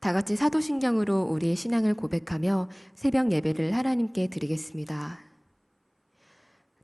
다 같이 사도신경으로 우리의 신앙을 고백하며 새벽 예배를 하나님께 드리겠습니다.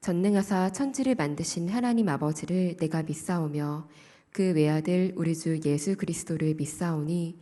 전능하사 천지를 만드신 하나님 아버지를 내가 믿사오며 그 외아들 우리 주 예수 그리스도를 믿사오니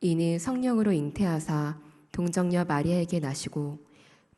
이는 성령으로 잉태하사 동정녀 마리아에게 나시고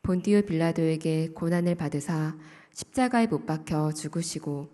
본디오 빌라도에게 고난을 받으사 십자가에 못 박혀 죽으시고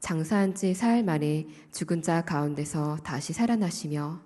장사한 지 사흘 만에 죽은 자 가운데서 다시 살아나시며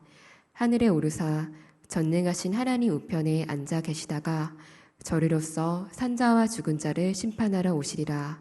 하늘에 오르사 전능하신 하나님 우편에 앉아 계시다가 저리로서 산자와 죽은 자를 심판하러 오시리라.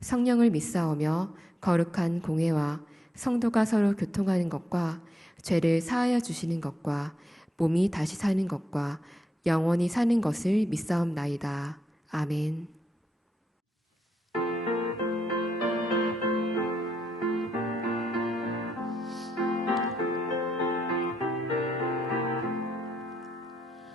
성령을 믿사오며 거룩한 공회와 성도가 서로 교통하는 것과 죄를 사하여 주시는 것과 몸이 다시 사는 것과 영원히 사는 것을 믿사옵나이다. 아멘.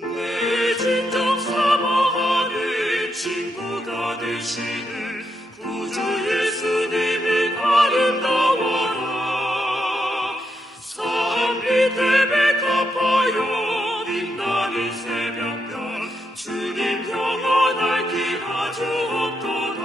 내 진정 사모하는 친구가 되시는 구주 예수님은 아름다워라. 산 밑에 백합하여 빛나는 새벽별 주님 평안할 길 아주 없도다.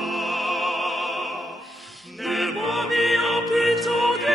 내 맘이 아플 적에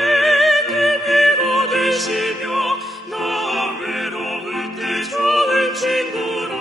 내 위로 되시며 나 외로울 때 좋은 친구라.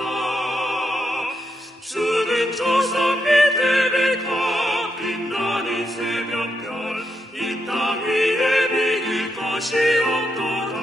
주는 저 산 밑에 백합 빛나는 새벽별 이 땅 위에 비길 것이 없도다.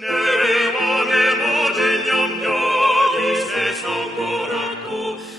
내 맘의 모든 염려 이 세상 몰았고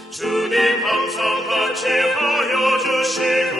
주님 항상 같이 하여 주시고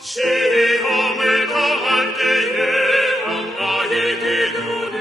시험을 당할 때에 악마의 기도는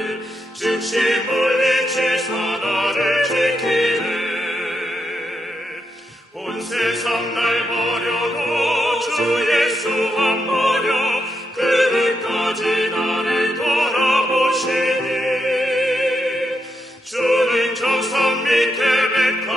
즉시 물리치사 나를 지키네. 온 세상 날 버려도 주 예수 안 버려 끝까지 나를 돌아보시니 주는 저 산 밑에 백합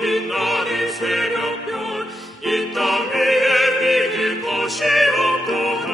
빛나는 새벽별 이 땅 위에 비길 것이 없도다.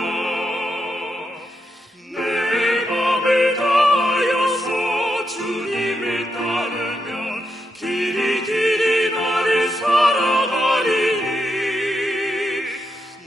내 맘을 다하여서 주님을 따르면 길이 나를 사랑하리니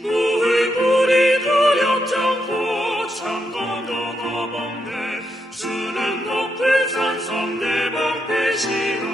누울 뿌리 두렵지 않고 창검도 겁없네. 주는 높은 산성 내 방패시라.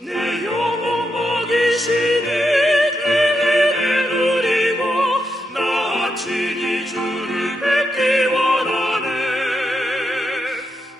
내 영혼 먹이시니 그 은혜 누리고 나 친히 주를 뵙기 원하네.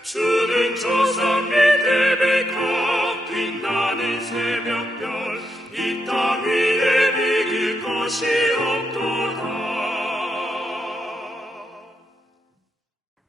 주는 저 산 밑에 백합 빛나는 새벽별 이 땅 위에 비길 것이 없도다.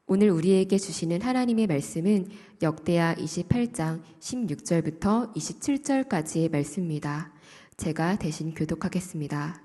오늘 우리에게 주시는 하나님의 말씀은 역대하 28장 16절부터 27절까지의 말씀입니다. 제가 대신 교독하겠습니다.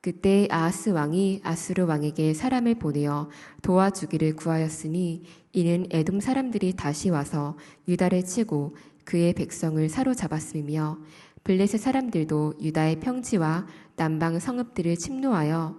그때 아하스 왕이 아수르 왕에게 사람을 보내어 도와주기를 구하였으니 이는 에돔 사람들이 다시 와서 유다를 치고 그의 백성을 사로잡았으며 블레셋 사람들도 유다의 평지와 남방 성읍들을 침노하여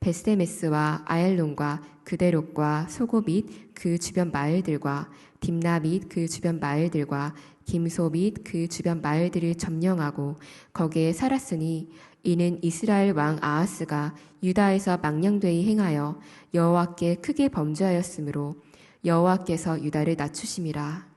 베스메스와 아엘론과 그데롯과 소고 및 그 주변 마을들과 딥나 및 그 주변 마을들과 김소 및 그 주변 마을들을 점령하고 거기에 살았으니 이는 이스라엘 왕 아하스가 유다에서 망령되이 행하여 여호와께 크게 범죄하였으므로 여호와께서 유다를 낮추심이라.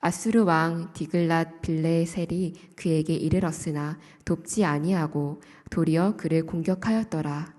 아수르 왕 디글랏 빌레셀이 그에게 이르렀으나 돕지 아니하고 도리어 그를 공격하였더라.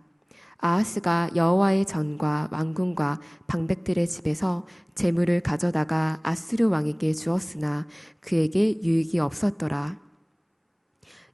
아하스가 여호와의 전과 왕궁과 방백들의 집에서 재물을 가져다가 아수르 왕에게 주었으나 그에게 유익이 없었더라.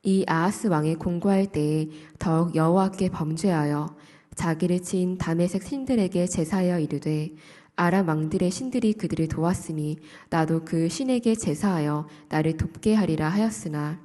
이 아하스 왕이 공고할 때에 더욱 여호와께 범죄하여 자기를 친 다메섹 신들에게 제사하여 이르되 아람 왕들의 신들이 그들을 도왔으니 나도 그 신에게 제사하여 나를 돕게 하리라 하였으나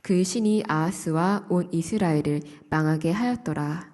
그 신이 아하스와 온 이스라엘을 망하게 하였더라.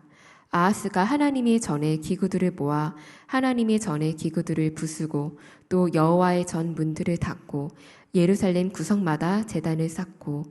아하스가 하나님의 전에 기구들을 모아 하나님의 전에 기구들을 부수고 또 여호와의 전 문들을 닫고 예루살렘 구석마다 제단을 쌓고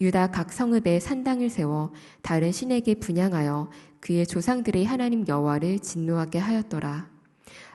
유다 각 성읍에 산당을 세워 다른 신에게 분향하여 그의 조상들의 하나님 여호와를 진노하게 하였더라.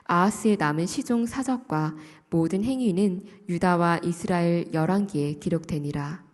아하스의 남은 시종 사적과 모든 행위는 유다와 이스라엘 열왕기에 기록되니라.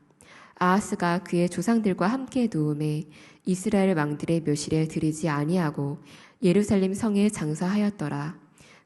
아하스가 그의 조상들과 함께 누움에 이스라엘 왕들의 묘실에 들이지 아니하고 예루살렘 성에 장사하였더라.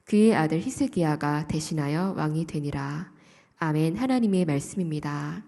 그의 아들 히스기야가 대신하여 왕이 되니라. 아멘. 하나님의 말씀입니다.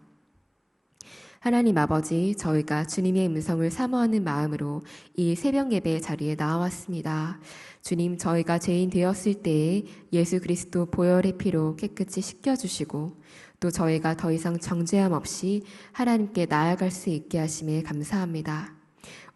하나님 아버지, 저희가 주님의 음성을 사모하는 마음으로 이 새벽 예배 자리에 나왔습니다. 주님, 저희가 죄인 되었을 때에 예수 그리스도 보혈의 피로 깨끗이 씻겨주시고 또 저희가 더 이상 정죄함 없이 하나님께 나아갈 수 있게 하심에 감사합니다.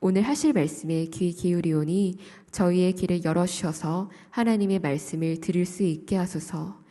오늘 하실 말씀에 귀 기울이오니 저희의 길을 열어주셔서 하나님의 말씀을 들을 수 있게 하소서.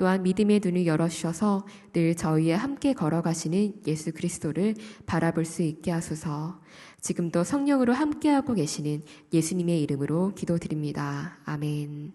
또한 믿음의 눈을 열어주셔서 늘 저희와 함께 걸어가시는 예수 그리스도를 바라볼 수 있게 하소서. 지금도 성령으로 함께하고 계시는 예수님의 이름으로 기도드립니다. 아멘.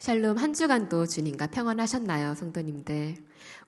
샬롬, 한 주간도 주님과 평안하셨나요, 성도님들?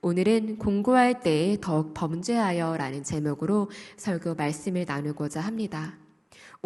오늘은 공고할 때에 더욱 범죄하여 라는 제목으로 설교 말씀을 나누고자 합니다.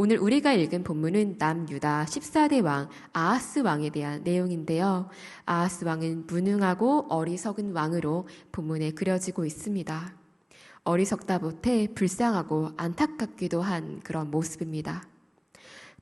오늘 우리가 읽은 본문은 남유다 14대 왕 아하스 왕에 대한 내용인데요. 아하스 왕은 무능하고 어리석은 왕으로 본문에 그려지고 있습니다. 어리석다 못해 불쌍하고 안타깝기도 한 그런 모습입니다.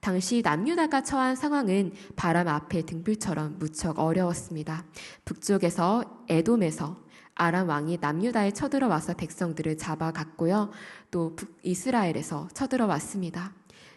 당시 남유다가 처한 상황은 바람 앞에 등불처럼 무척 어려웠습니다. 북쪽에서 에돔에서 아람 왕이 남유다에 쳐들어와서 백성들을 잡아갔고요. 또 북이스라엘에서 쳐들어왔습니다.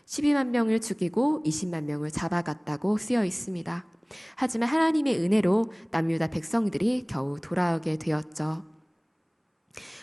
12만 명을 죽이고 20만 명을 잡아갔다고 쓰여 있습니다. 하지만 하나님의 은혜로 남유다 백성들이 겨우 돌아오게 되었죠.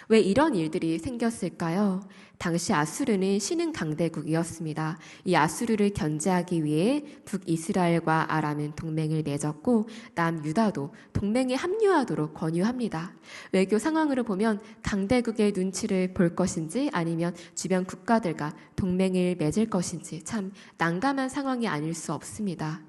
왜 이런 일들이 생겼을까요? 당시 아수르는 신흥 강대국이었습니다. 이 아수르를 견제하기 위해 북이스라엘과 아람은 동맹을 맺었고 남유다도 동맹에 합류하도록 권유합니다. 외교 상황으로 보면 강대국의 눈치를 볼 것인지 아니면 주변 국가들과 동맹을 맺을 것인지 참 난감한 상황이 아닐 수 없습니다.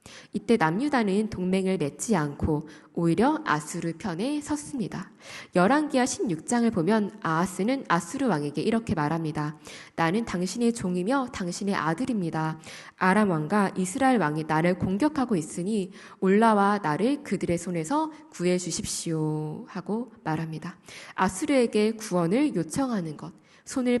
이때 남유다는 동맹을 맺지 않고 오히려 아수르 편에 섰습니다. 열왕기하 16장을 보면 아하스는 아수르 왕에게 이렇게 말합니다. 나는 당신의 종이며 당신의 아들입니다. 아람 왕과 이스라엘 왕이 나를 공격하고 있으니 올라와 나를 그들의 손에서 구해 주십시오 하고 말합니다. 아수르에게 구원을 요청하는 것, 손을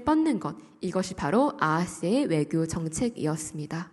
뻗는 것, 이것이 바로 아하스의 외교 정책이었습니다.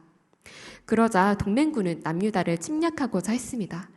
그러자 동맹군은 남유다를 침략하고자 했습니다.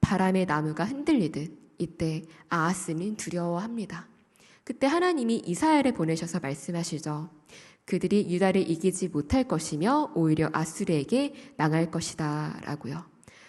바람의 나무가 흔들리듯 이때 아하스는 두려워합니다. 그때 하나님이 이사야를 보내셔서 말씀하시죠. 그들이 유다를 이기지 못할 것이며 오히려 아수르에게 망할 것이다 라고요.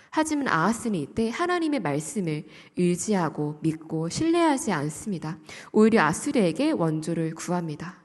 하지만 아하스는 이때 하나님의 말씀을 의지하고 믿고 신뢰하지 않습니다. 오히려 아수르에게 원조를 구합니다.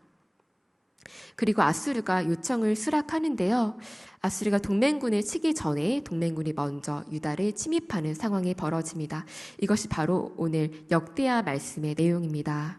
그리고 아수르가 요청을 수락하는데요. 아수르가 동맹군을 치기 전에 동맹군이 먼저 유다를 침입하는 상황이 벌어집니다. 이것이 바로 오늘 역대하 말씀의 내용입니다.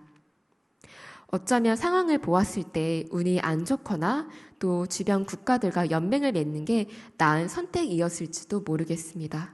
어쩌면 상황을 보았을 때 운이 안 좋거나 또 주변 국가들과 연맹을 맺는 게 나은 선택이었을지도 모르겠습니다.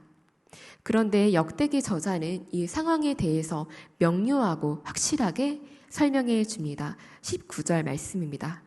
그런데 역대기 저자는 이 상황에 대해서 명료하고 확실하게 설명해 줍니다. 19절 말씀입니다.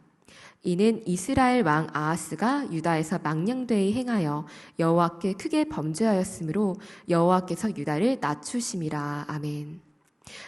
이는 이스라엘 왕 아하스가 유다에서 망령되이 행하여 여호와께 크게 범죄하였으므로 여호와께서 유다를 낮추심이라. 아멘.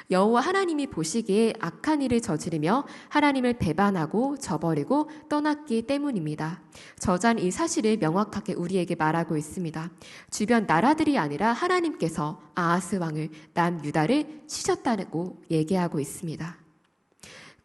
여호와 하나님이 보시기에 악한 일을 저지르며 하나님을 배반하고 저버리고 떠났기 때문입니다. 저자는 이 사실을 명확하게 우리에게 말하고 있습니다. 주변 나라들이 아니라 하나님께서 아하스 왕을 남유다를 치셨다고 얘기하고 있습니다.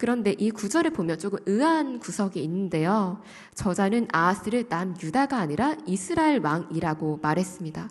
그런데 이 구절을 보면 조금 의아한 구석이 있는데요. 저자는 아하스를 남유다가 아니라 이스라엘 왕이라고 말했습니다.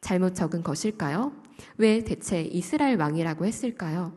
잘못 적은 것일까요? 왜 대체 이스라엘 왕이라고 했을까요?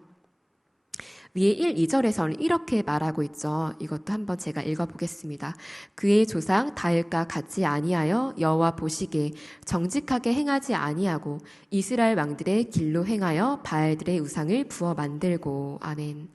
위에 1, 2절에서는 이렇게 말하고 있죠. 이것도 한번 제가 읽어보겠습니다. 그의 조상 다윗과 같지 아니하여 여호와 보시기에 정직하게 행하지 아니하고 이스라엘 왕들의 길로 행하여 바알들의 우상을 부어 만들고. 아멘.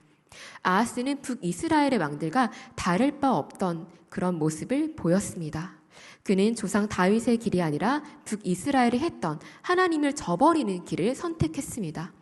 아하스는 북이스라엘의 왕들과 다를 바 없던 그런 모습을 보였습니다. 그는 조상 다윗의 길이 아니라 북이스라엘이 했던 하나님을 저버리는 길을 선택했습니다.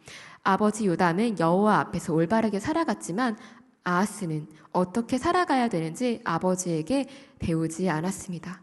아버지 요담은 여호와 앞에서 올바르게 살아갔지만 아하스는 어떻게 살아가야 되는지 아버지에게 배우지 않았습니다.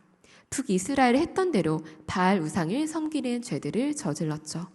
북이스라엘이 했던 대로 바알 우상을 섬기는 죄들을 저질렀죠.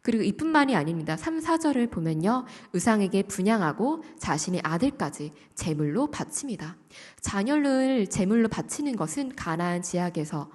그리고 이뿐만이 아닙니다. 3, 4절을 보면요. 우상에게 분향하고 자신의 아들까지 제물로 바칩니다. 자녀를 제물로 바치는 것은 가나안 지역에서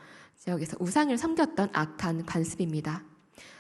우상을 섬겼던 악한 관습입니다.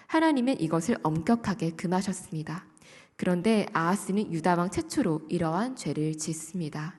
하나님은 이것을 엄격하게 금하셨습니다. 그런데 아하스는 유다왕 최초로 이러한 죄를 짓습니다.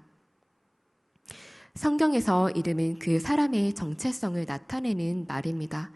성경에서 이름은 그 사람의 정체성을 나타내는 말입니다.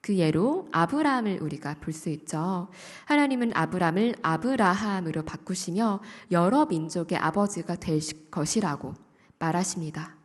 그 예로 아브라함을 우리가 볼 수 있죠. 하나님은 아브라함을 아브라함으로 바꾸시며 여러 민족의 아버지가 될 것이라고 말하십니다.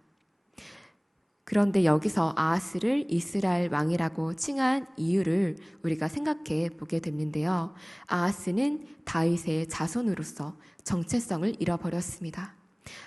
그런데 여기서 아하스를 이스라엘 왕이라고 칭한 이유를 우리가 생각해 보게 됐는데요. 아하스는 다윗의 자손으로서 정체성을 잃어버렸습니다.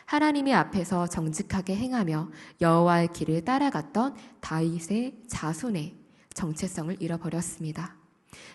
하나님의 앞에서 정직하게 행하며 여호와의 길을 따라갔던 다윗의 자손의 정체성을 잃어버렸습니다.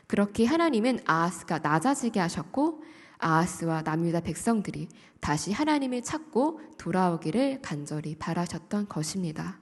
그렇게 하나님은 아하스가 낮아지게 하셨고 아하스와 남유다 백성들이 다시 하나님을 찾고 돌아오기를 간절히 바라셨던 것입니다.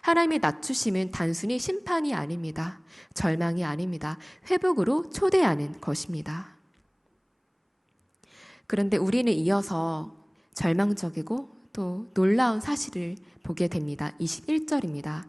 하나님의 낮추심은 단순히 심판이 아닙니다. 절망이 아닙니다. 회복으로 초대하는 것입니다. 그런데 우리는 이어서 절망적이고 또 놀라운 사실을 보게 됩니다. 21절입니다.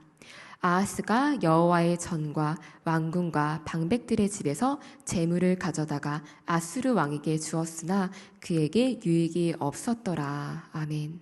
아하스가 여호와의 전과 왕궁과 방백들의 집에서 재물을 가져다가 아수르 왕에게 주었으나 그에게 유익이 없었더라. 아멘.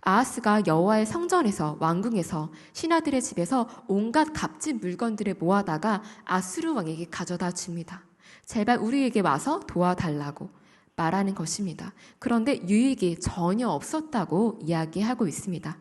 아하스가 여호와의 성전에서 왕궁에서 신하들의 집에서 온갖 값진 물건들을 모아다가 아수르 왕에게 가져다 줍니다. 제발 우리에게 와서 도와달라고 말하는 것입니다. 그런데 유익이 전혀 없었다고 이야기하고 있습니다.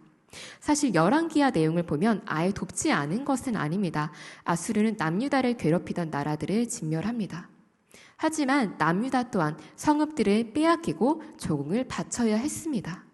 사실 열왕기하 내용을 보면 아예 돕지 않은 것은 아닙니다. 아수르는 남유다를 괴롭히던 나라들을 진멸합니다. 하지만 남유다 또한 성읍들을 빼앗기고 조공을 바쳐야 했습니다.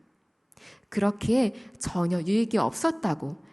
그렇기에 전혀 유익이 없었다고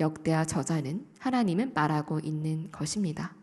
역대하 저자는 하나님은 말하고 있는 것입니다.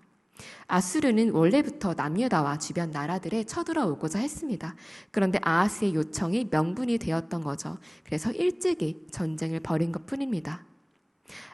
아수르는 원래부터 남유다와 주변 나라들에 쳐들어오고자 했습니다. 그런데 아하스의 요청이 명분이 되었던 거죠. 그래서 일찍이 전쟁을 벌인 것뿐입니다.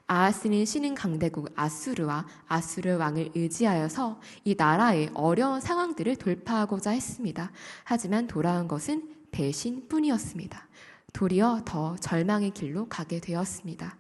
아하스는 신흥 강대국 아수르와 아수르 왕을 의지하여서 이 나라의 어려운 상황들을 돌파하고자 했습니다. 하지만 돌아온 것은 배신뿐이었습니다. 도리어 더 절망의 길로 가게 되었습니다.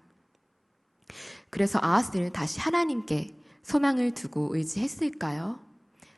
그래서 아하스는 다시 하나님께 소망을 두고 의지했을까요?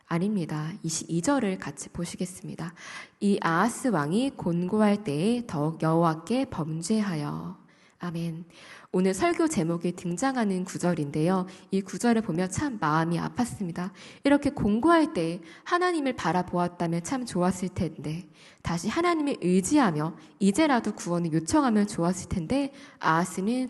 아닙니다. 22절을 같이 보시겠습니다. 이 아하스 왕이 곤고할 때에 더욱 여호와께 범죄하여. 아멘. 오늘 설교 제목에 등장하는 구절인데요. 이 구절을 보며 참 마음이 아팠습니다. 이렇게 곤고할 때 하나님을 바라보았다면 참 좋았을 텐데 다시 하나님을 의지하며 이제라도 구원을 요청하면 좋았을 텐데 아하스는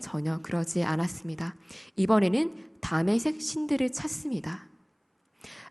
전혀 그러지 않았습니다. 이번에는 다메섹 신들을 찾습니다.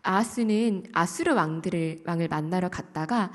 아하스는 아수르 왕을 만나러 갔다가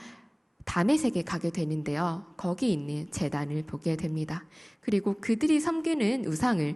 다메섹에 가게 되는데요. 거기 있는 제단을 보게 됩니다. 그리고 그들이 섬기는 우상을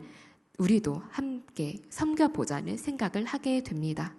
우리도 함께 섬겨보자는 생각을 하게 됩니다.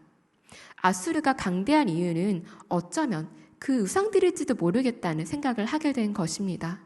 아수르가 강대한 이유는 어쩌면 그 우상들일지도 모르겠다는 생각을 하게 된 것입니다.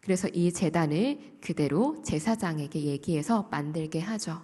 그래서 이 제단을 그대로 제사장에게 얘기해서 만들게 하죠.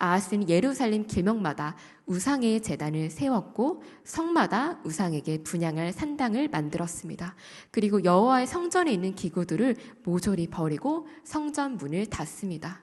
아하스는 예루살렘 길목마다 우상의 제단을 세웠고 성마다 우상에게 분향할 산당을 만들었습니다. 그리고 여호와의 성전에 있는 기구들을 모조리 버리고 성전 문을 닫습니다.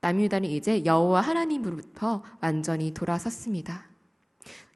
남유다는 이제 여호와 하나님으로부터 완전히 돌아섰습니다.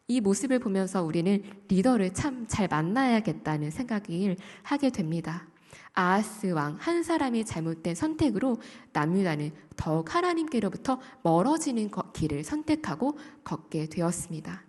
이 모습을 보면서 우리는 리더를 참 잘 만나야겠다는 생각을 하게 됩니다. 아하스 왕 한 사람의 잘못된 선택으로 남유다는 더욱 하나님께로부터 멀어지는 길을 선택하고 걷게 되었습니다.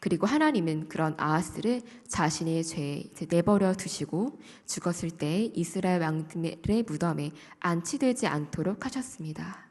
그리고 하나님은 그런 아하스를 자신의 죄에 내버려 두시고 죽었을 때 이스라엘 왕들의 무덤에 안치되지 않도록 하셨습니다.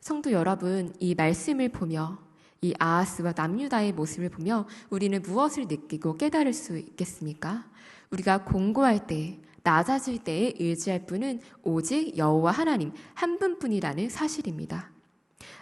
성도 여러분, 이 말씀을 보며 이 아하스와 남유다의 모습을 보며 우리는 무엇을 느끼고 깨달을 수 있겠습니까? 우리가 공고할 때, 낮아질 때에 의지할 분은 오직 여호와 하나님 한 분뿐이라는 사실입니다.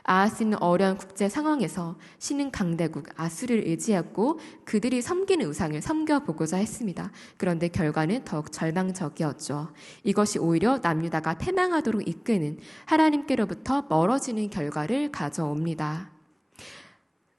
아하스는 어려운 국제 상황에서 신은 강대국 아수르를 의지했고 그들이 섬기는 우상을 섬겨보고자 했습니다. 그런데 결과는 더욱 절망적이었죠. 이것이 오히려 남유다가 패망하도록 이끄는 하나님께로부터 멀어지는 결과를 가져옵니다.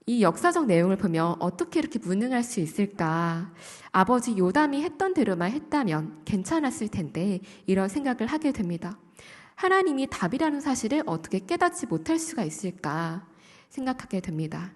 이 역사적 내용을 보면 어떻게 이렇게 무능할 수 있을까? 아버지 요담이 했던 대로만 했다면 괜찮았을 텐데 이런 생각을 하게 됩니다. 하나님이 답이라는 사실을 어떻게 깨닫지 못할 수가 있을까 생각하게 됩니다.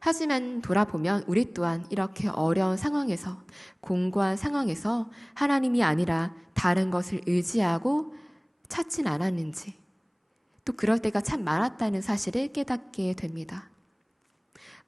하지만 돌아보면 우리 또한 이렇게 어려운 상황에서, 공고한 상황에서 하나님이 아니라 다른 것을 의지하고 찾진 않았는지, 또 그럴 때가 참 많았다는 사실을 깨닫게 됩니다.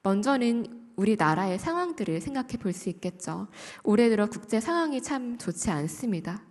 먼저는 우리나라의 상황들을 생각해 볼 수 있겠죠. 올해 들어 국제 상황이 참 좋지 않습니다.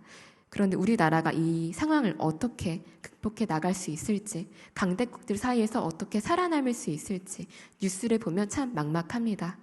그런데 우리나라가 이 상황을 어떻게 극복해 나갈 수 있을지, 강대국들 사이에서 어떻게 살아남을 수 있을지 뉴스를 보면 참 막막합니다.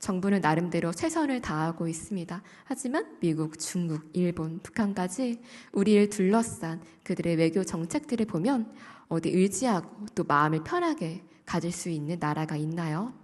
정부는 나름대로 최선을 다하고 있습니다. 하지만 미국, 중국, 일본, 북한까지 우리를 둘러싼 그들의 외교 정책들을 보면 어디 의지하고 또 마음을 편하게 가질 수 있는 나라가 있나요?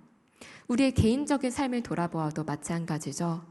우리의 개인적인 삶을 돌아보아도 마찬가지죠.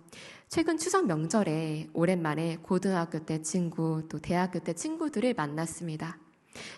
최근 추석 명절에 오랜만에 고등학교 때 친구, 또 대학교 때 친구들을 만났습니다.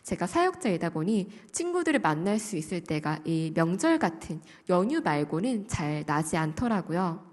제가 사역자이다 보니 친구들을 만날 수 있을 때가 이 명절 같은 연휴 말고는 잘 나지 않더라고요.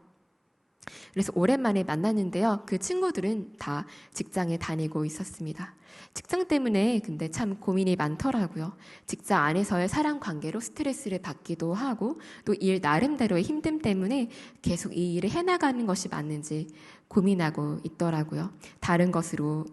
그래서 오랜만에 만났는데요. 그 친구들은 다 직장에 다니고 있었습니다. 직장 때문에 근데 참 고민이 많더라고요. 직장 안에서의 사람 관계로 스트레스를 받기도 하고 또 일 나름대로의 힘듦 때문에 계속 이 일을 해나가는 것이 맞는지 고민하고 있더라고요. 다른 것으로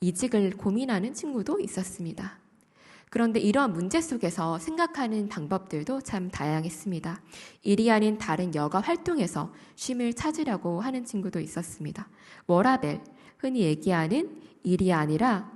이직을 고민하는 친구도 있었습니다. 그런데 이러한 문제 속에서 생각하는 방법들도 참 다양했습니다. 일이 아닌 다른 여가 활동에서 쉼을 찾으려고 하는 친구도 있었습니다. 워라벨, 흔히 얘기하는 일이 아니라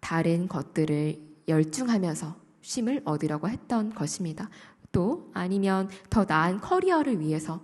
다른 것들을 열중하면서 쉼을 얻으려고 했던 것입니다. 또 아니면 더 나은 커리어를 위해서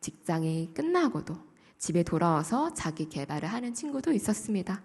직장이 끝나고도 집에 돌아와서 자기 개발을 하는 친구도 있었습니다.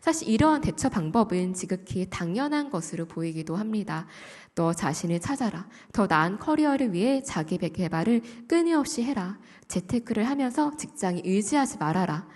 사실 이러한 대처 방법은 지극히 당연한 것으로 보이기도 합니다. 너 자신을 찾아라. 더 나은 커리어를 위해 자기 개발을 끊임없이 해라. 재테크를 하면서 직장에 의지하지 말아라.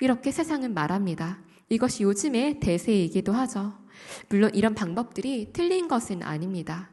이렇게 세상은 말합니다. 이것이 요즘의 대세이기도 하죠. 물론 이런 방법들이 틀린 것은 아닙니다.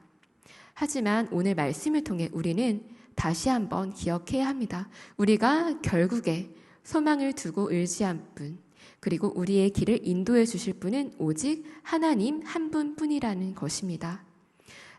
하지만 오늘 말씀을 통해 우리는 다시 한번 기억해야 합니다. 우리가 결국에 소망을 두고 의지한 분, 그리고 우리의 길을 인도해 주실 분은 오직 하나님 한 분뿐이라는 것입니다.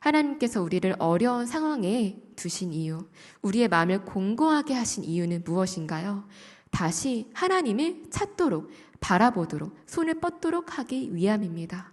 하나님께서 우리를 어려운 상황에 두신 이유, 우리의 마음을 공고하게 하신 이유는 무엇인가요? 다시 하나님을 찾도록, 바라보도록, 손을 뻗도록 하기 위함입니다.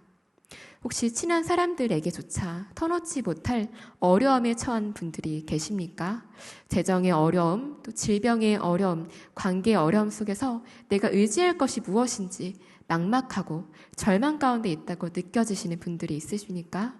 혹시 친한 사람들에게조차 터놓지 못할 어려움에 처한 분들이 계십니까? 재정의 어려움, 또 질병의 어려움, 관계의 어려움 속에서 내가 의지할 것이 무엇인지 막막하고 절망 가운데 있다고 느껴지시는 분들이 있으십니까?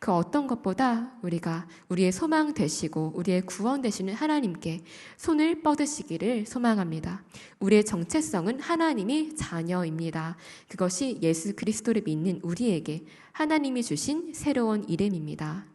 그 어떤 것보다 우리가 우리의 소망 되시고 우리의 구원 되시는 하나님께 손을 뻗으시기를 소망합니다. 우리의 정체성은 하나님의 자녀입니다. 그것이 예수 그리스도를 믿는 우리에게 하나님이 주신 새로운 이름입니다.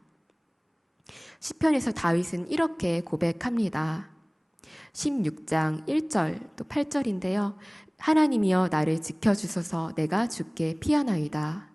시편에서 다윗은 이렇게 고백합니다. 16장 1절 또 8절인데요. 하나님이여 나를 지켜주소서 내가 주께 피하나이다.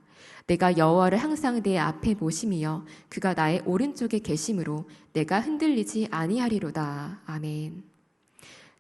내가 여호와를 항상 내 앞에 모심이여 그가 나의 오른쪽에 계심으로 내가 흔들리지 아니하리로다. 아멘.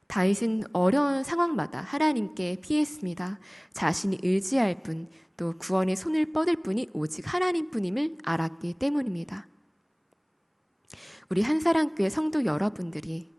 다윗은 어려운 상황마다 하나님께 피했습니다. 자신이 의지할 분, 또 구원의 손을 뻗을 분이 오직 하나님뿐임을 알았기 때문입니다. 우리 한사랑교회 성도 여러분들이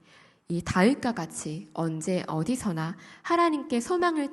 이 다윗과 같이 언제 어디서나 하나님께 소망을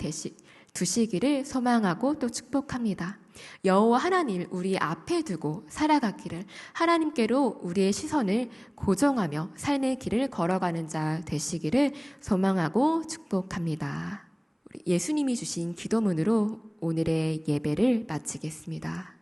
두시기를 소망하고 또 축복합니다. 여호와 하나님을 우리 앞에 두고 살아가기를, 하나님께로 우리의 시선을 고정하며 삶의 길을 걸어가는 자 되시기를 소망하고 축복합니다. 우리 예수님이 주신 기도문으로 오늘의 예배를 마치겠습니다.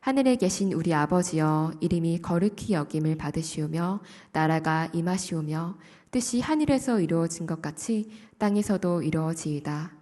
하늘에 계신 우리 아버지여, 이름이 거룩히 여김을 받으시오며 나라가 임하시오며 뜻이 하늘에서 이루어진 것 같이 땅에서도 이루어지이다.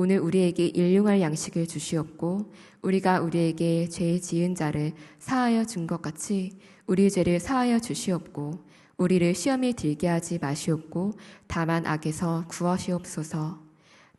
오늘 우리에게 일용할 양식을 주시옵고 우리가 우리에게 죄 지은 자를 사하여 준 것 같이 우리 죄를 사하여 주시옵고 우리를 시험에 들게 하지 마시옵고 다만 악에서 구하시옵소서.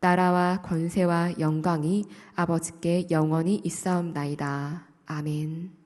나라와 권세와 영광이 아버지께 영원히 있사옵나이다. 아멘.